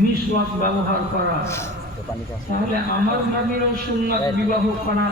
মিসওয়াক ব্যবহার করা, তাহলে আমার নবীরও সুন্নাত বিবাহ করা।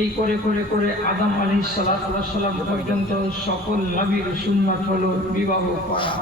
এই করে করে করে আদম আলাইহিস সালাম পর্যন্ত সকল নবীর সুন্নাত হলো বিবাহ করা।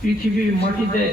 পৃথিবীর মাটিতে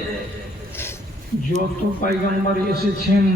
যত পয়গম্বর এসেছেন,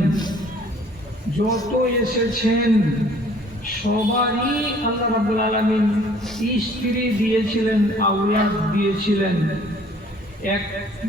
সবারই আল্লাহ রাব্বুল আলামিন স্ত্রী দিয়েছিলেন, আওলাদ দিয়েছিলেন। এক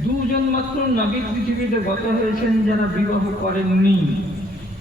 দুজন মাত্র নবী পৃথিবীতে গত হয়েছেন যারা বিবাহ করেননি।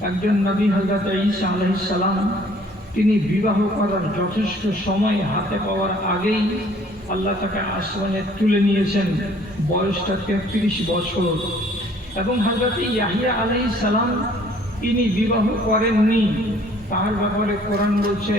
একজন নবী হযরত ঈসা আলাইহিস সালাম, তিনি বিবাহ করার যথেষ্ট সময় হাতে পাওয়ার আগেই আল্লাহ তাকে আসমানে তুলে নিয়েছেন, বয়সটা 33 বছর। এবং হযরত ইয়াহইয়া আলাইহিস সালাম, তিনি বিবাহ করেননি। তার ব্যাপারে কোরআন বলছে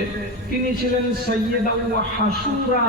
তিনি ছিলেন সাইয়্যিদা ওয়া হাসুরা।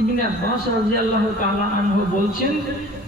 ইবনে আব্বাস রাদিয়াল্লাহু তাআলা আনহু বলছেন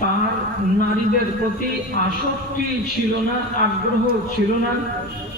তার নারীদের প্রতি আসক্তি ছিল না, আগ্রহ ছিল না।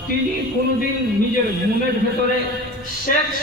তিনি কোনোদিন নিজের মনের ভেতরে সেক্স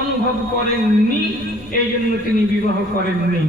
অনুভব করেননি, এই জন্য তিনি বিবাহ করেননি।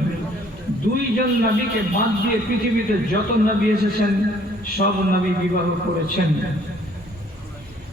দুইজন নবীকে বাদ দিয়ে পৃথিবীতে যত নবী এসেছেন সব নবী বিবাহ করেছেন।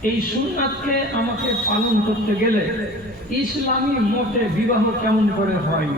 এই সুন্নাতকে আমাকে পালন করতে গেলে ইসলামী মতে বিবাহ কেমন করে হয়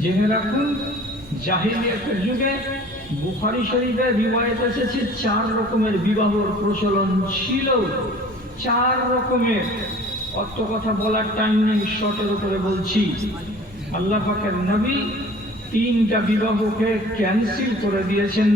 জেনে রাখুন। জাহিলিয়াতের যুগে বুখারী শরীফে রিওয়ায়াত এসেছে 4 রকমের বিবাহের প্রচলন ছিল। 4 রকমের। অত কথা বলার টাইম নেই, শর্টের উপরে বলছি। আল্লাহ পাকের নবী 3টা বিবাহকে ক্যান্সেল করে দিয়েছেন,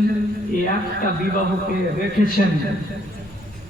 একটা বিবাহকে রেখেছেন।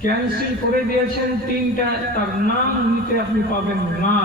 ক্যান্সেল করে দিয়েছেন 3টা, তার নাম নিতে আপনি পাবেন না।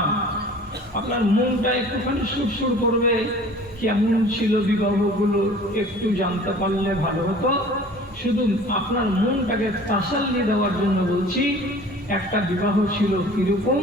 আপনার মনটা একটুখানি সুরসুর করবে, কেমন ছিল বিবাহগুলো একটু জানতে পারলে ভালো হতো। শুধু আপনার মনটাকে তাসাল্লি দেওয়ার জন্য বলছি। একটা বিবাহ ছিল কিরকম,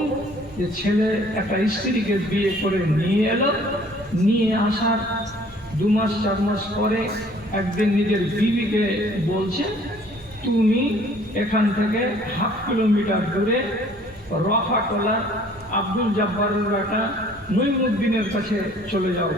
যে ছেলে একটা স্ত্রীকে বিয়ে করে নিয়ে এলো, নিয়ে আসার 2 মাস 4 মাস পরে একদিন নিজের বিবিকে বলছে তুমি এখান থেকে 1/2 কিলোমিটার দূরে রফাটলা আব্দুল জব্বারের বেটা নঈমুদ্দিনের কাছে চলে যাও,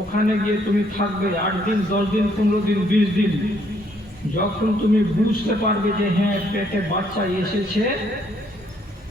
ওখানে গিয়ে তুমি থাকবে 8 দিন 10 দিন 15 দিন 20 দিন। যখন তুমি বুঝতে পারবে যে হ্যাঁ পেটে বাচ্চা এসেছে,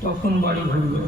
তখন বাড়ি ঘুরবে।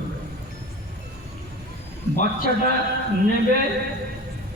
বাচ্চাটা নেবে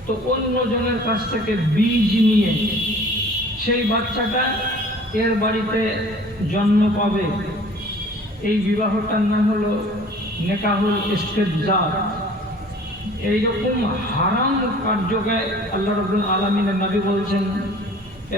তো অন্য জনের কাছ থেকে বীজ নিয়ে সেই বাচ্চাটা এর বাড়িতে জন্ম পাবে। এই বিবাহটার নাম হলো নেকাহুল ইস্তেবজার। এইরকম হারাম কার্যকে আল্লাহ রাব্বুল আলামিনের নবী বলছেন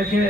একে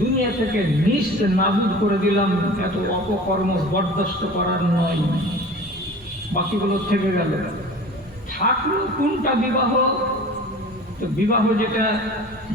দুনিয়া থেকে নিস্ত নাবুদ করে দিলাম, এত অপকর্ম বরদাস্ত করার নয়। বাকিগুলো থেকে গেল। থাকলো কোনটা বিবাহ? তো বিবাহ যেটা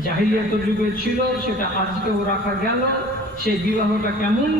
জাহিলিয়াতের যুগে ছিল সেটা আজকেও রাখা গেল। সেই বিবাহটা কেমন?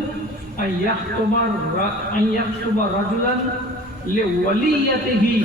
আইয়াকতুবা রাজুলান লিওয়ালিয়াতিহি।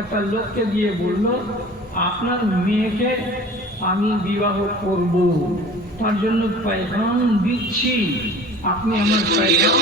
একটা লোককে দিয়ে বলল আপনার মেয়েকে আমি বিবাহ করব, তার জন্য পয়গাম দিচ্ছি, আপনি আমার পয়গাম